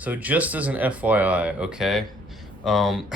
So just as an FYI, okay? Um,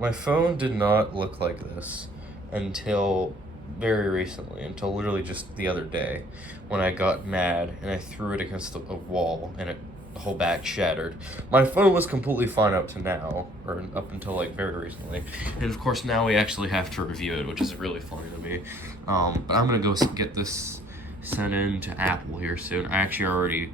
my phone did not look like this until very recently, until literally just the other day, when I got mad and I threw it against a wall and the whole back shattered. My phone was completely fine up to now, or up until like very recently, and of course now we actually have to review it, which is really funny to me. But I'm gonna go get this sent in to Apple here soon. I actually already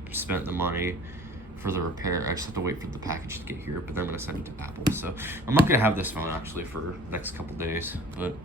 spent the money for the repair. I just have to wait for the package to get here, but then I'm gonna send it to Apple. So I'm not gonna have this phone actually for the next couple days, but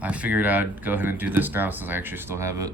I figured I'd go ahead and do this now since I actually still have it.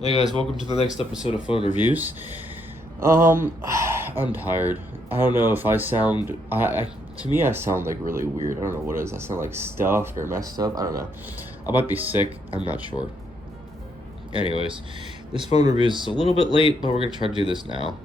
Hey guys, welcome to the next episode of Phone Reviews. I'm tired. I don't know if I sound, to me I sound like really weird. I don't know what it is. I sound like stuffed or messed up. I don't know. I might be sick. I'm not sure. Anyways, this phone review is a little bit late, but we're going to try to do this now.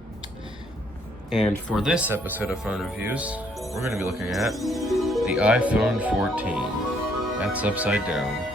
And for this episode of Phone Reviews, we're going to be looking at the iPhone 14. That's upside down.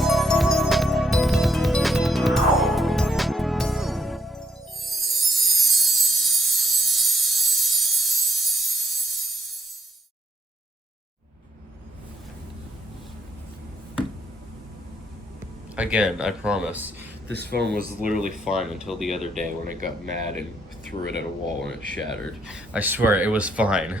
Again, I promise, this phone was literally fine until the other day when I got mad and threw it at a wall and it shattered. I swear, it was fine.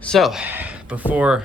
So, before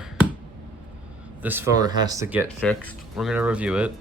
this phone has to get fixed, we're going to review it.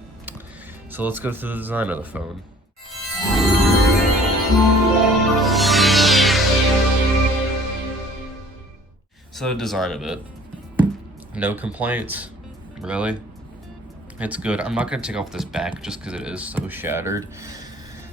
So let's go through the design of the phone. So the design of it. No complaints. Really? It's good. I'm not going to take off this back just because it is so shattered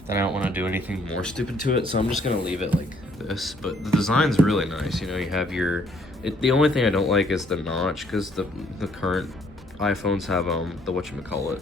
that I don't want to do anything more stupid to it, so I'm just going to leave it like this. But the design's really nice. You know, you have your... the only thing I don't like is the notch, because the current iPhones have the whatchamacallit,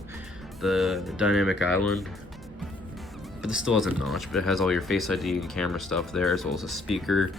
the dynamic island. But this still has a notch, but it has all your Face ID and camera stuff there, as well as a speaker.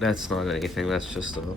That's not anything. That's just a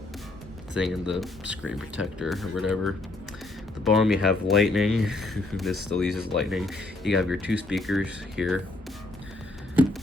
thing in the screen protector or whatever. The bottom you have lightning. This still uses lightning. You have your two speakers here.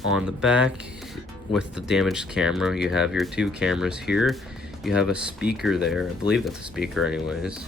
On the back with the damaged camera, you have your two cameras here. You have a speaker there. I believe that's a speaker anyways.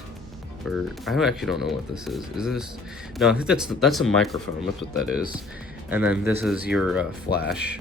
Or I actually don't know what this is. Is this? No, I think that's a microphone. That's what that is. And then this is your flash.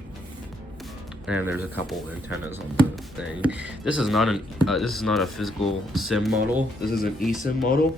And there's a couple antennas on the thing. This is not a physical SIM model. This is an eSIM model.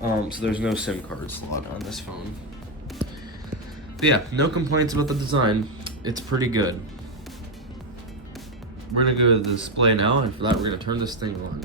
So there's no SIM card slot on this phone. But yeah, no complaints about the design. It's pretty good. We're gonna go to the display now, and for that we're gonna turn this thing on.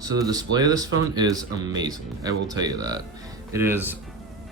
So the display of this phone is amazing, I will tell you that. It is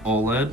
OLED,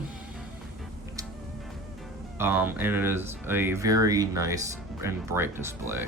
and it is a very nice and bright display.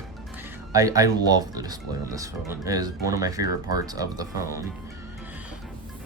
I love the display on this phone. It is one of my favorite parts of the phone.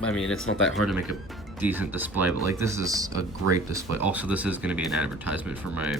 I mean, it's not that hard to make a decent display, but like, this is a great display. Also, this is going to be an advertisement for my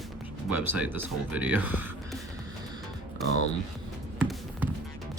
website, this whole video. So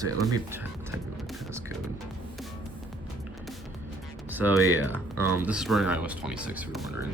yeah, let me type in my passcode. So yeah, this is running iOS 26 if you're wondering.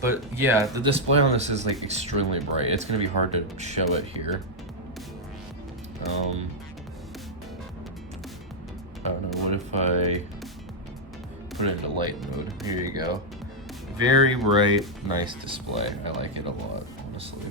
But yeah, the display on this is like extremely bright. It's gonna be hard to show it here. I don't know, what if I put it into light mode? Here you go. Very bright, nice display. I like it a lot, honestly.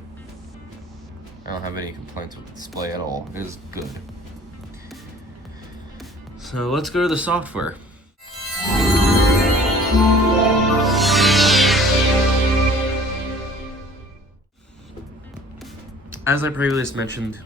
I don't have any complaints with the display at all. It is good. So let's go to the software. As I previously mentioned,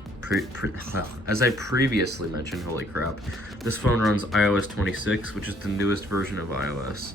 holy crap, this phone runs iOS 26, which is the newest version of iOS.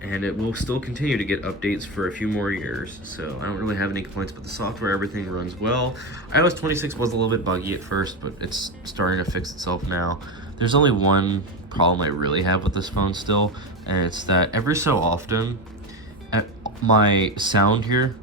And it will still continue to get updates for a few more years, so I don't really have any complaints about the software. Everything runs well. iOS 26 was a little bit buggy at first, but it's starting to fix itself now. There's only one problem I really have with this phone still, and it's that every so often, my sound here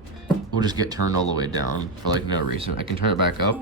will just get turned all the way down for like no reason. I can turn it back up,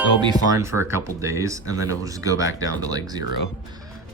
it'll be fine for a couple days, and then it will just go back down to like 0.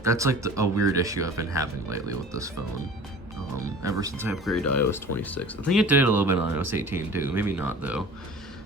That's like a weird issue I've been having lately with this phone. Ever since I upgraded to iOS 26. I think it did a little bit on iOS 18 too, maybe not though.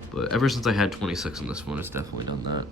But ever since I had 26 on this phone, it's definitely done that.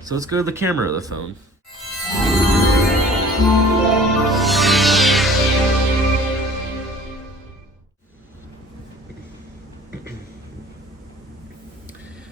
So let's go to the camera of the phone.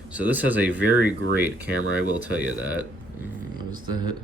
So this has a very great camera, I will tell you that. What was that?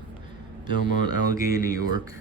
Belmont, Allegheny, New York.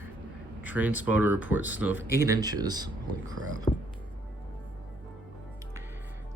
Train spotter reports snow of 8 inches. Holy crap.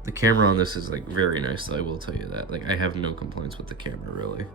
The camera on this is like very nice though, I will tell you that. Like, I have no complaints with the camera really.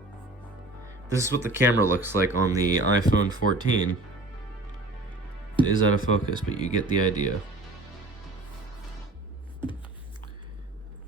This is what the camera looks like on the iPhone 14. It is out of focus, but you get the idea.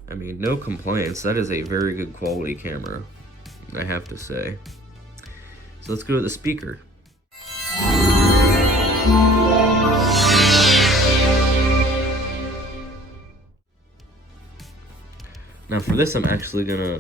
I mean, no complaints. That is a very good quality camera, I have to say. So let's go to the speaker. Now for this, I'm actually gonna...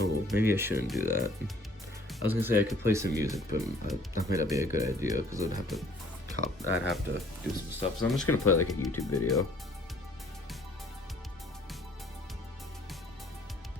Oh, maybe I shouldn't do that. I was gonna say I could play some music, but that might not be a good idea because I'd have to do some stuff. So I'm just gonna play like a YouTube video.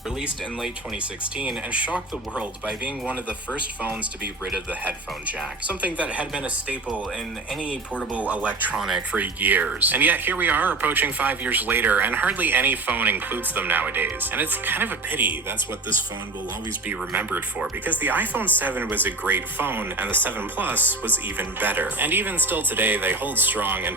Released in late 2016 and shocked the world by being one of the first phones to be rid of the headphone jack, something that had been a staple in any portable electronic for years. And yet here we are approaching 5 years later and hardly any phone includes them nowadays. And it's kind of a pity. That's what this phone will always be remembered for, because the iPhone 7 was a great phone and the 7 Plus was even better. And even still today, they hold strong and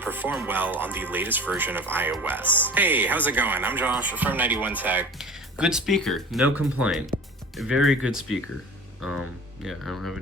perform well on the latest version of iOS. Hey, how's it going? I'm Josh from 91 Tech. Good speaker, no complaint. Very good speaker. Yeah, I don't have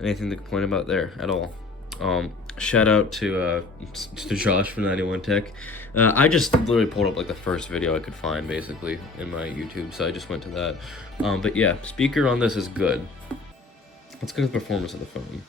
anything to complain about there at all. Shout out to Josh from 91 Tech. I just literally pulled up like the first video I could find basically in my YouTube, so I just went to that. But yeah, speaker on this is good. Let's go to the performance of the phone.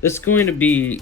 This is going to be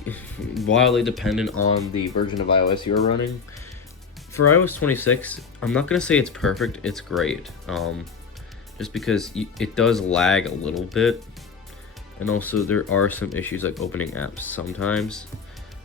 wildly dependent on the version of iOS you're running. For iOS 26, I'm not going to say it's perfect, it's great. Just because it does lag a little bit. And also there are some issues like opening apps sometimes.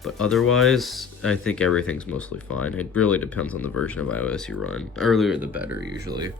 But otherwise, I think everything's mostly fine. It really depends on the version of iOS you run. The earlier the better, usually.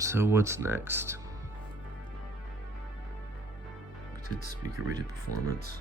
So what's next? Speaker rated performance.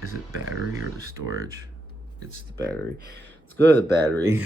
Is it battery or the storage? It's the battery. Let's go to the battery.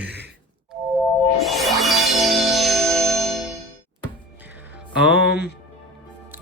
I'll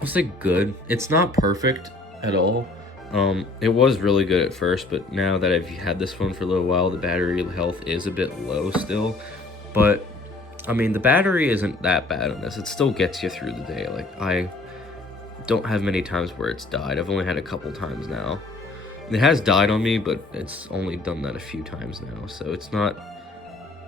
say good. It's not perfect at all. It was really good at first, but now that I've had this phone for a little while, the battery health is a bit low still. But I mean, the battery isn't that bad on this. It still gets you through the day. Like, I don't have many times where it's died. I've only had a couple times now. It has died on me, but it's only done that a few times now, so it's not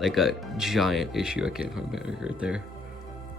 like a giant issue. I can't find my battery right there.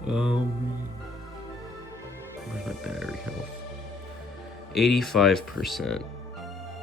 Where's my battery health? 85%.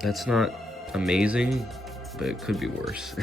That's not amazing, but it could be worse.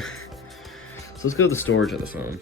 So let's go to the storage of the phone.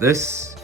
This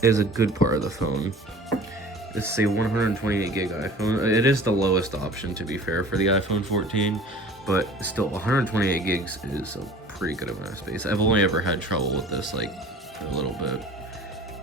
is a good part of the phone. It's a 128 gig iPhone. It is the lowest option, to be fair, for the iPhone 14, but still 128 gigs is a pretty good amount of space. I've only ever had trouble with this like for a little bit,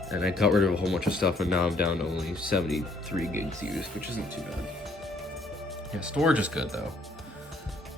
and I got rid of a whole bunch of stuff, and now I'm down to only 73 gigs used, which isn't too bad. Yeah, storage is good though.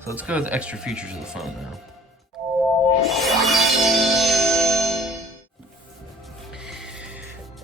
So let's go with the extra features of the phone now.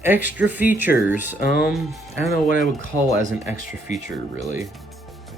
Extra features. I don't know what I would call as an extra feature, really.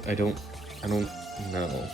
I don't know.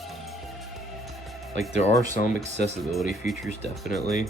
Like, there are some accessibility features, definitely.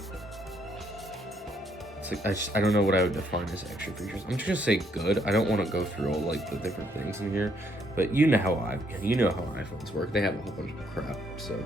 It's like, I don't know what I would define as extra features. I'm just gonna say good. I don't want to go through all, like, the different things in here. But you know how iPhones work. They have a whole bunch of crap, so...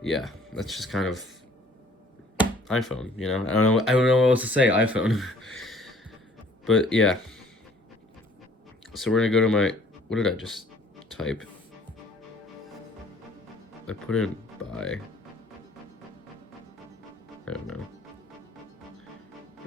yeah, that's just kind of... iPhone, you know? I don't know what else to say, iPhone. But, yeah. So we're gonna go to my... what did I just type? I put in buy. I don't know.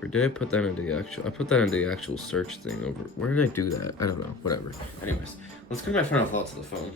Or did I put that into the actual... I put that into the actual search thing over... where did I do that? I don't know. Whatever. Anyways, let's get my final thoughts of the phone.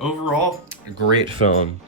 Overall, great phone.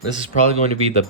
This is probably going to be the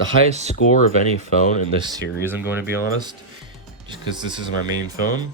highest score of any phone in this series, I'm going to be honest. Just because this is my main phone.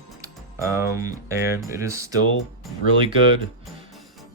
And it is still really good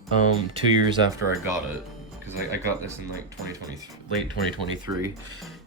2 years after I got it. Because I got this in like late 2023.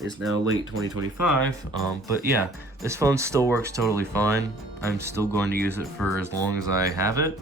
It's now late 2025. But yeah, this phone still works totally fine. I'm still going to use it for as long as I have it.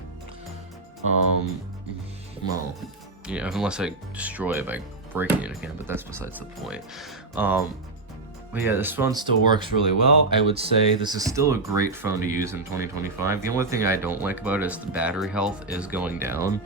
Well, yeah, unless I destroy it by breaking it again, but that's besides the point. But yeah, this phone still works really well. I would say this is still a great phone to use in 2025. The only thing I don't like about it is the battery health is going down.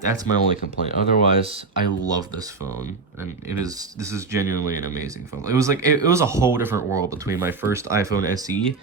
That's my only complaint. Otherwise, I love this phone, and this is genuinely an amazing phone. It was like, it was a whole different world between my first iPhone SE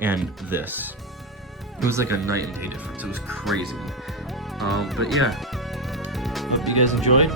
and this. It was like a night and day difference. It was crazy. But yeah, hope you guys enjoyed.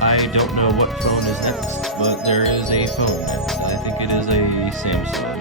I don't know what phone is next, but there is a phone next. I think it is a Samsung.